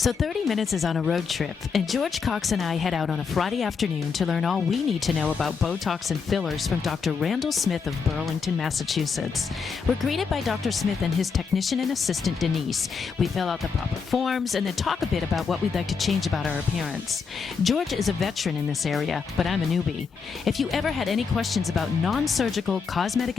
So 30 Minutes is on a road trip, and George Cox and I head out on a Friday afternoon to learn all we need to know about Botox and fillers from Dr. Randall Smith of Burlington, Massachusetts. We're greeted by Dr. Smith and his technician and assistant, Denise. We fill out the proper forms and then talk a bit about what we'd like to change about our appearance. George is a veteran in this area, but I'm a newbie. If you ever had any questions about non-surgical cosmetic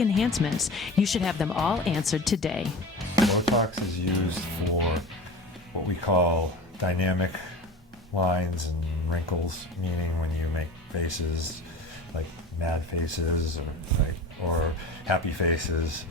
enhancements, you should have them all answered today. Botox is used for what we call dynamic lines and wrinkles, meaning when you make faces like mad faces or happy faces,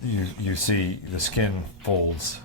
you see the skin folds.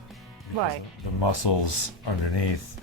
Right. The muscles underneath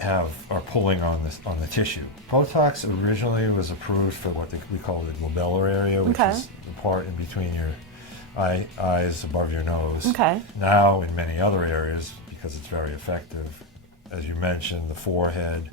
are pulling on the tissue. Botox originally was approved for what we call the glabellar area, which is the part in between your eyes above your nose. Okay. Now in many other areas, because it's very effective, as you mentioned, the forehead,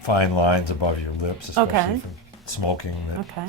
fine lines above your lips, especially from smoking.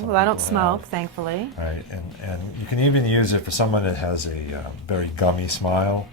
Well, I don't smoke, thankfully. Right, and you can even use it for someone that has a very gummy smile.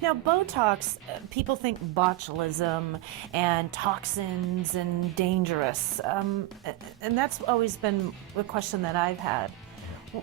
Now, Botox, people think botulism and toxins and dangerous, and that's always been a question that I've had.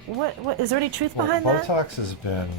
What is there any truth behind that? Botox has been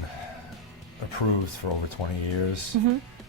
approved for over 20 years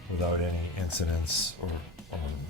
without any incidents or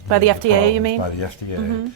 by the FDA, problems. you mean? By the FDA.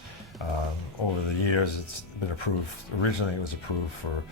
Over the years, it's been approved. Originally, it was approved for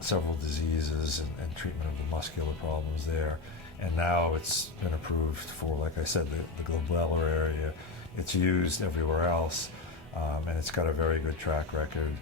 several diseases and treatment of the muscular problems there. And now it's been approved for, like I said, the glabellar area. It's used everywhere else, and it's got a very good track record.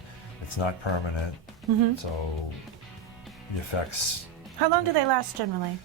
It's not permanent, so the effects... How long do they last generally?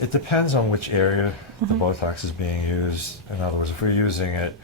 It depends on which area the Botox is being used. In other words, if we're using it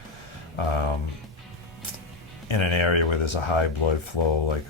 in an area where there's a high blood flow, like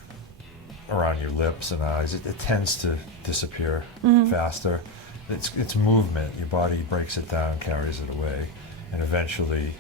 around your lips and eyes, it tends to disappear faster. It's movement. Your body breaks it down, carries it away, and eventually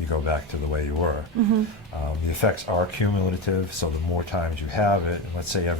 you go back to the way you were. The effects are cumulative, so the more times you have it, and let's say it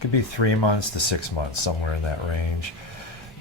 could be 3 months to 6 months, somewhere in that range,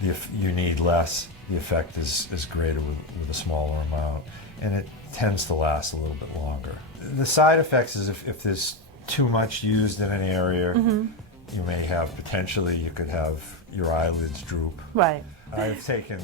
you need less. The effect is greater with a smaller amount, and it tends to last a little bit longer. The side effects is if there's too much used in an area, you may have you could have your eyelids droop. Right. I've taken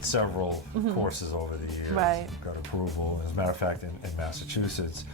several courses over the years. Right. Got approval. As a matter of fact, in Massachusetts,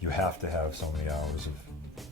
you have to have so many hours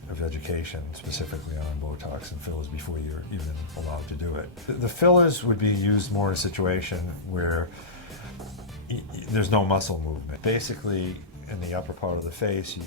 of education specifically on Botox and fillers before you're even allowed to do it. The fillers would be used more in a situation where there's no muscle movement. Basically, in the upper part of the face, you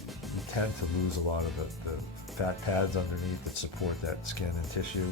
tend to lose a lot of the fat pads underneath that support that skin and tissue.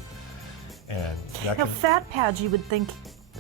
And that now, fat pads, you would think,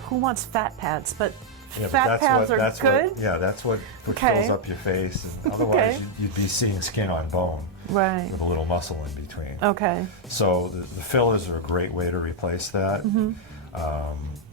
who wants fat pads? But fat pads are good? That's what fills up your face. And otherwise, you'd be seeing skin on bone with a little muscle in between. Okay. So the fillers are a great way to replace that. And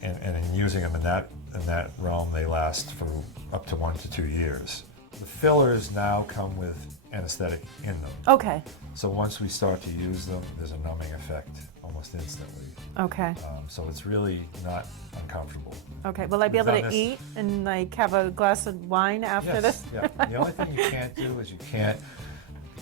in using them in that realm, they last for up to 1 to 2 years. The fillers now come with anesthetic in them. Okay. So once we start to use them, there's a numbing effect almost instantly. Okay. So it's really not uncomfortable. Okay. Will I be able to eat and like have a glass of wine after this? Yeah. The only thing you can't do is you can't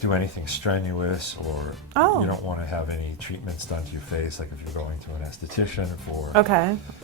do anything strenuous, or you don't want to have any treatments done to your face, like if you're going to an esthetician for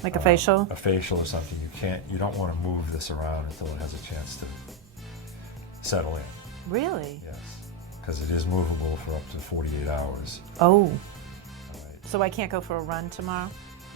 like a facial. A facial or something. You don't want to move this around until it has a chance to settle in. Really? Yes, because it is movable for up to 48 hours. Oh. Right. So I can't go for a run tomorrow?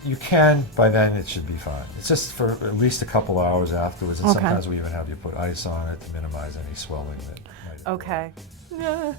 You can. By then it should be fine. It's just for at least a couple hours afterwards, and sometimes we even have you put ice on it to minimize any swelling that might Okay.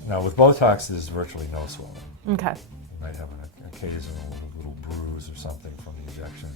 Now with Botox, there's virtually no swelling. Okay. You might have an occasional little bruise or something from the injection,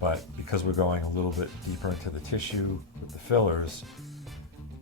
but because we're going a little bit deeper into the tissue with the fillers,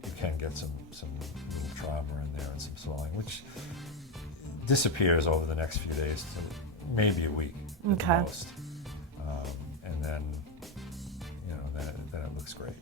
you can get some little trauma in there and some swelling, which disappears over the next few days to maybe a week at the most. And then, then it looks great.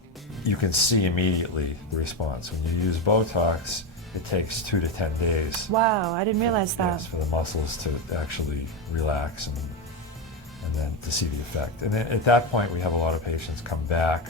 You can see immediately the response. When you use Botox, it takes 2 to 10 days. Wow, I didn't realize that. Yes, for the muscles to actually relax and then to see the effect. And then at that point, we have a lot of patients come back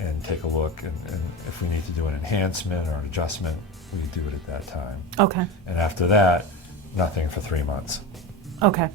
and take a look, and if we need to do an enhancement or an adjustment, we do it at that time. Okay. And after that, nothing for 3 months. Okay.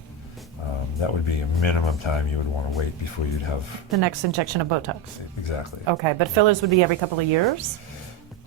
That would be a minimum time you would want to wait before you'd have... The next injection of Botox. Exactly. Okay, but fillers would be every couple of years?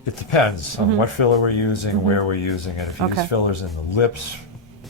It depends on what filler we're using, where we're using it. If you Okay. use fillers in the lips,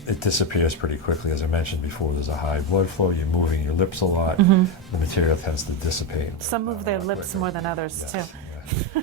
it disappears pretty quickly. As I mentioned before, there's a high blood flow, you're moving your lips a lot, the material tends to dissipate. Some move their a lot lips quicker. more than others, Yes, too.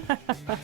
yes.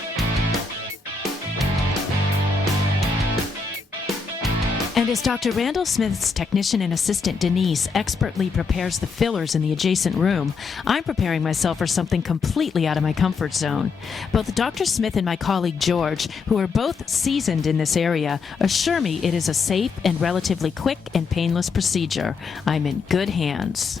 And as Dr. Randall Smith's technician and assistant Denise expertly prepares the fillers in the adjacent room, I'm preparing myself for something completely out of my comfort zone. Both Dr. Smith and my colleague George, who are both seasoned in this area, assure me it is a safe and relatively quick and painless procedure. I'm in good hands.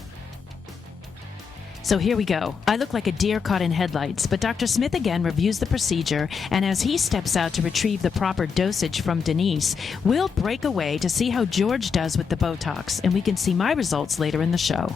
So here we go. I look like a deer caught in headlights, but Dr. Smith again reviews the procedure, and as he steps out to retrieve the proper dosage from Denise, we'll break away to see how George does with the Botox, and we can see my results later in the show.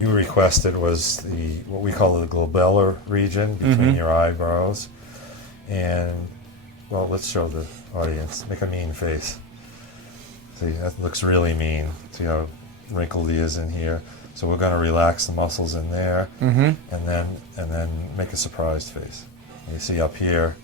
You requested was what we call the glabellar region between your eyebrows. And, well, let's show the audience. Make a mean face. See, that looks really mean. See how wrinkled he is in here? So we're going to relax the muscles in there, and then make a surprised face. And you see up here,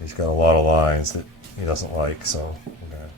he's got a lot of lines that he doesn't like, so we're going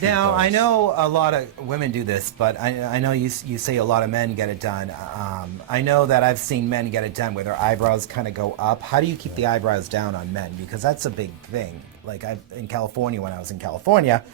to... Now, I know a lot of women do this, but I know you say a lot of men get it done. I know that I've seen men get it done where their eyebrows kind of go up. How do you keep the eyebrows down on men? Because that's a big thing. Like in California, when I was in California,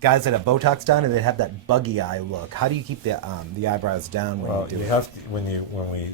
guys that have Botox done and they have that buggy eye look. How do you keep the eyebrows down when you do you it? have to, when we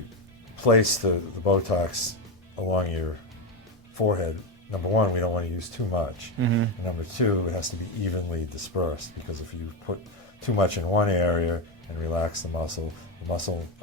place the Botox along your forehead, number one, we don't want to use too much. And number two, it has to be evenly dispersed, because if you put too much in one area and relax the muscle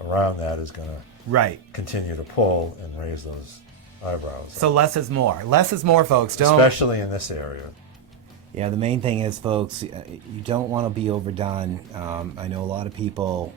around that is going to continue to pull and raise those eyebrows. So less is more. Less is more, folks. Don't. Especially in this area. Yeah, the main thing is, folks, you don't want to be overdone. I know a lot of people,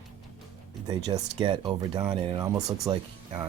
they just get overdone, and it almost looks like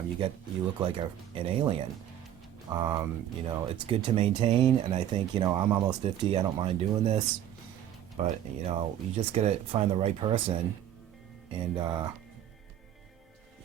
you look like an alien. You know, it's good to maintain, and I think, you know, I'm almost 50. I don't mind doing this, but you know, you just gotta find the right person, and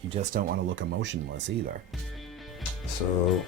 you just don't want to look emotionless either. So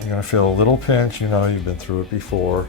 you're gonna feel a little pinch. You know, you've been through it before.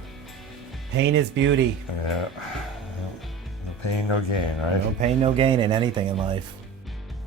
Pain is beauty. Yeah. No pain, no gain, right? No pain, no gain in anything in life.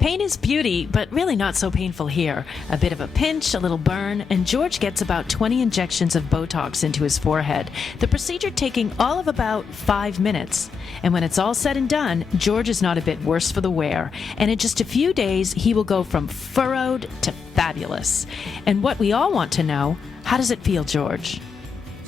Pain is beauty, but really not so painful here. A bit of a pinch, a little burn, and George gets about 20 injections of Botox into his forehead. The procedure taking all of about 5 minutes. And when it's all said and done, George is not a bit worse for the wear. And in just a few days, he will go from furrowed to fabulous. And what we all want to know, how does it feel, George?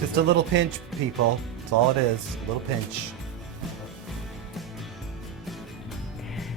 Just a little pinch, people. That's all it is. A little pinch.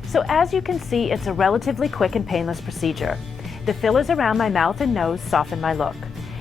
So as you can see, it's a relatively quick and painless procedure. The fillers around my mouth and nose soften my look.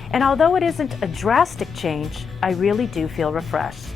And although it isn't a drastic change, I really do feel refreshed.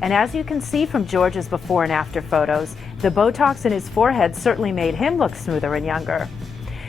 And as you can see from George's before and after photos, the Botox in his forehead certainly made him look smoother and younger.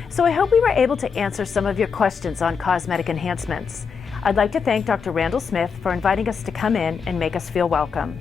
So I hope we were able to answer some of your questions on cosmetic enhancements. I'd like to thank Dr. Randall Smith for inviting us to come in and make us feel welcome.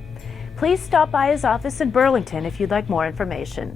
Please stop by his office in Burlington if you'd like more information.